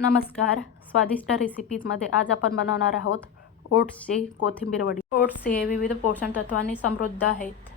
नमस्कार. स्वादिष्ट रेसिपीजमध्ये आज आपण बनवणार आहोत ओट्सची कोथिंबीर वडी. ओट्स हे विविध पोषण तत्वांनी समृद्ध आहेत.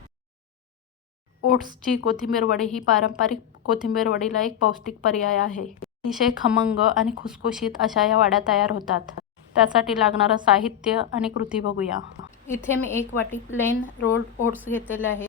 ओट्सची कोथिंबीर वडी ही पारंपरिक कोथिंबीर वडीला एक पौष्टिक पर्याय आहे. अतिशय खमंग आणि खुसखुशीत अशा या वड्या तयार होतात. त्यासाठी लागणारं साहित्य आणि कृती बघूया. इथे मी 1 वाटी प्लेन रोल्ड ओट्स घेतलेले आहेत.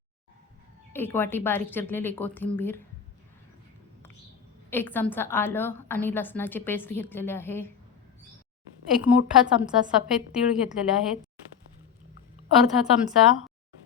1 वाटी बारीक चिरलेली कोथिंबीर, 1 चमचा आलं आणि लसणाची पेस्ट घेतलेली आहे. 1 मोठा चमचा सफेद तीळ घेतलेले आहेत. अर्धा चमचा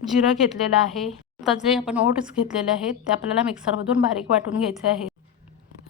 जिरं घेतलेलं आहे. आता जे आपण ओट्स घेतलेले आहेत ते आपल्याला मिक्सरमधून बारीक वाटून घ्यायचे आहे.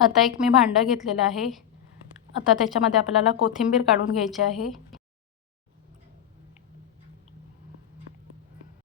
आता एक मी भांडं घेतलेलं आहे. आता त्याच्यामध्ये आपल्याला कोथिंबीर काढून घ्यायची आहे.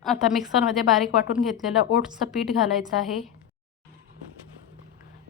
आता मिक्सरमध्ये बारीक वाटून घेतलेलं ओट्सचं पीठ घालायचं आहे.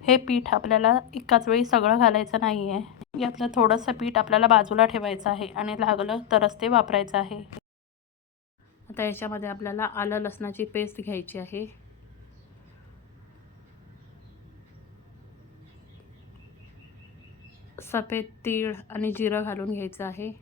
हे पीठ आपल्याला एकाच वेळी सगळं घालायचं नाही आहे. यातलं थोडंसं पीठ आपल्याला बाजूला ठेवायचं आहे आणि लागलं तरच ते वापरायचं आहे. आता याच्यामध्ये आपल्याला आलं लसणाची पेस्ट घ्यायची आहे. सफेद तीळ आणि जिरं घालून घ्यायचं आहे.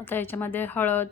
आता याच्यामध्ये हळद,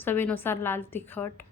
चवीनुसार लाल तिखट,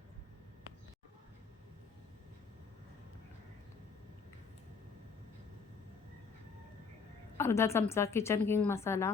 अर्धा चमचा किचन किंग मसाला,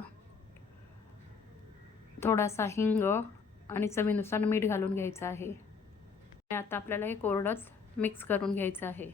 थोडासा हिंग आणि चवीनुसार मीठ घालून घ्यायचं आहे. आता आपल्याला हे कोरडंच मिक्स करून घ्यायचं आहे.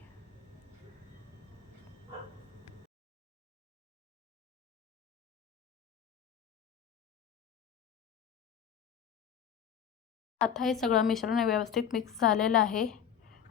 आता हे सगळं मिश्रण व्यवस्थित मिक्स झालेलं आहे.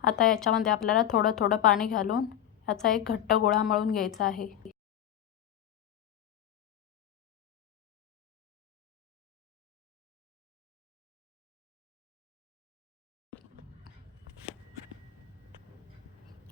आता याच्यामध्ये आपल्याला थोडं थोडं पाणी घालून याचा एक घट्ट गोळा मळून घ्यायचा आहे.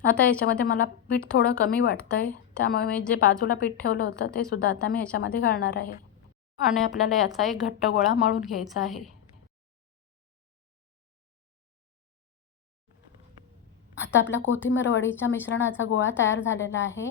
आता याच्यामध्ये मला पीठ थोडं कमी वाटतंय, त्यामुळे मी जे बाजूला पीठ ठेवलं होतं ते सुद्धा आता मी याच्यामध्ये घालणार आहे आणि आपल्याला याचा एक घट्ट गोळा मळून घ्यायचा आहे. आता आपल्या कोथिंबीर वडीच्या मिश्रणाचा गोळा तयार झालेला आहे.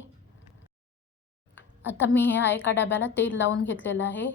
आता मी एका डब्याला तेल लावून घेतलेलं आहे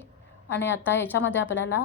आणि आता याच्यामध्ये आपल्याला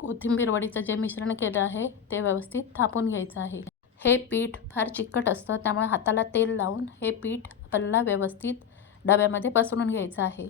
कोथिंबीर वडीचं जे मिश्रण केलं आहे ते व्यवस्थित थापून घ्यायचं आहे. हे पीठ फार चिकट असतं, त्यामुळे हाताला तेल लावून हे पीठ आपल्याला व्यवस्थित डब्यामध्ये पसरून घ्यायचं आहे.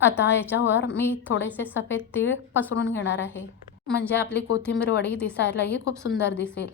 आता याच्यावर मी थोडेसे सफेद तीळ पसरून घेणार आहे, म्हणजे आपली कोथिंबीर वडी दिसायलाही खूप सुंदर दिसेल.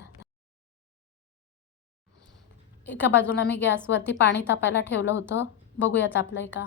एका बाजूला मी गॅसवरती पाणी तापायला ठेवलं होतं. बघूया तापलंय का.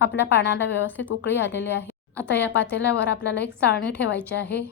आपल्या पाण्याला व्यवस्थित उकळी आलेली आहे. आता या पातेल्यावर आपल्याला एक चाळणी ठेवायची आहे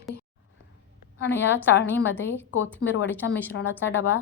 आणि या चाळणीमध्ये कोथिंबीर वडीच्या मिश्रणाचा डबा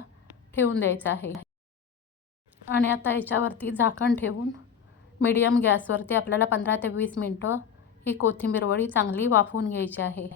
ठेवून द्यायचा आहे आणि आता याच्यावरती झाकण ठेवून मीडियम गॅसवरती आपल्याला 15 ते 20 मिनटं ही कोथिंबीर वडी चांगली वाफवून घ्यायची आहे.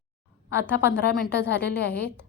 आता 15 मिनटं झालेली आहेत.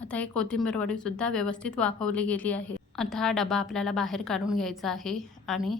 आता ही कोथिंबीर वडीसुद्धा व्यवस्थित वाफवली गेली आहे. आता हा डबा आपल्याला बाहेर काढून घ्यायचा आहे आणि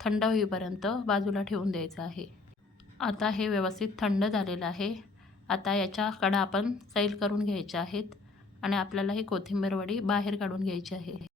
थंड होईपर्यंत बाजूला ठेवून द्यायचं आहे. आता हे व्यवस्थित थंड झालेलं आहे. आता याच्या कडा आपण सैल करून घ्यायच्या आहेत आणि आपल्याला ही कोथिंबीर वडी बाहेर काढून घ्यायची आहे.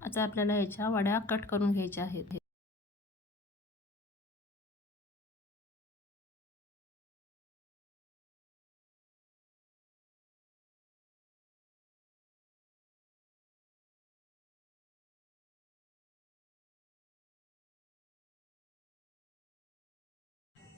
आता आपल्याला याच्या वड्या कट करून घ्यायच्या आहेत.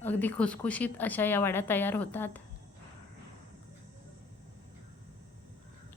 अगदी खुसखुशीत अशा या वड्या तयार होतात.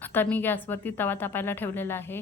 आता मी गॅसवरती तवा तापायला ठेवलेला आहे.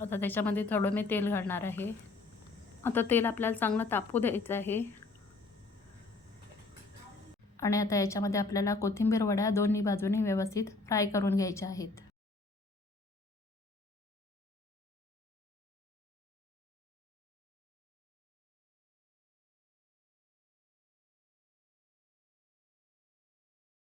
आता त्याच्यामध्ये थोडं मी तेल घालणार आहे. आता तेल आपल्याला चांगलं तापू द्यायचं आहे आणि आता याच्यामध्ये आपल्याला कोथिंबीर वड्या दोन्ही बाजूने व्यवस्थित फ्राय करून घ्यायच्या आहेत.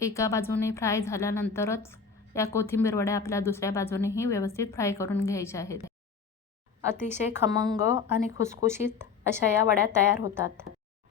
एका बाजूने फ्राय झाल्यानंतरच या कोथिंबीर वड्या आपल्या दुसऱ्या बाजूनेही व्यवस्थित फ्राय करून घ्यायच्या आहेत. अतिशय खमंग आणि खुसखुशीत अशा या वड्या तयार होतात.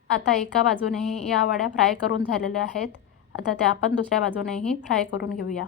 आता एका बाजूनेही या वड्या फ्राय करून झालेल्या आहेत. आता त्या आपण दुसऱ्या बाजूनेही फ्राय करून घेऊया.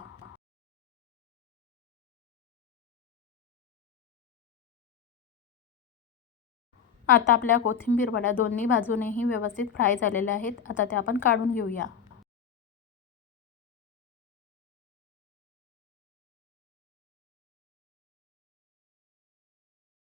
आता आपल्या कोथिंबीर वड्या दोन्ही बाजूनेही व्यवस्थित फ्राय झालेल्या आहेत. आता त्या आपण काढून घेऊया.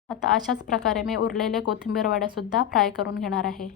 आता अशाच प्रकारे मी उरलेले कोथिंबीर वड्यासुद्धा फ्राय करून घेणार आहे.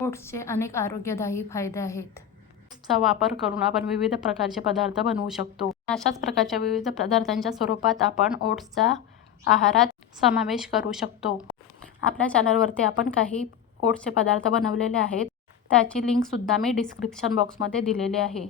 ओट्सचे अनेक आरोग्यदायी फायदे आहेत. ओट्सचा वापर करून आपण विविध प्रकारचे पदार्थ बनवू शकतो. अशाच प्रकारच्या विविध पदार्थांच्या स्वरूपात आपण ओट्सचा आहारात समावेश करू शकतो. आपल्या चॅनलवरती आपण काही ओट्सचे पदार्थ बनवलेले आहेत. त्याची लिंकसुद्धा मी डिस्क्रिप्शन बॉक्समध्ये दिलेली आहे.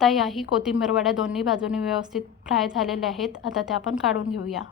आता याही कोथिंबीर वड्या दोन्ही बाजूने व्यवस्थित फ्राय झालेल्या आहेत. आता त्या आपण काढून घेऊया.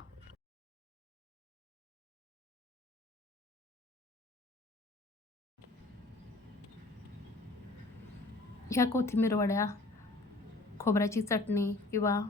ह्या कोथिंबीर वड्या खोबऱ्याची चटणी किंवा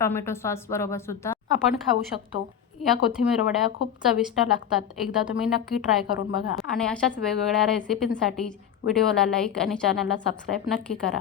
टोमॅटो सॉस बरोबर सुद्धा आपण खाऊ शकतो. या कोथिंबीर वड्या खूप चविष्ट लागतात. एकदा तुम्ही नक्की ट्राय करून बघा आणि अशाच वेगवेगळ्या रेसिपींसाठी व्हिडिओला लाईक आणि चॅनलला सबस्क्राईब नक्की करा.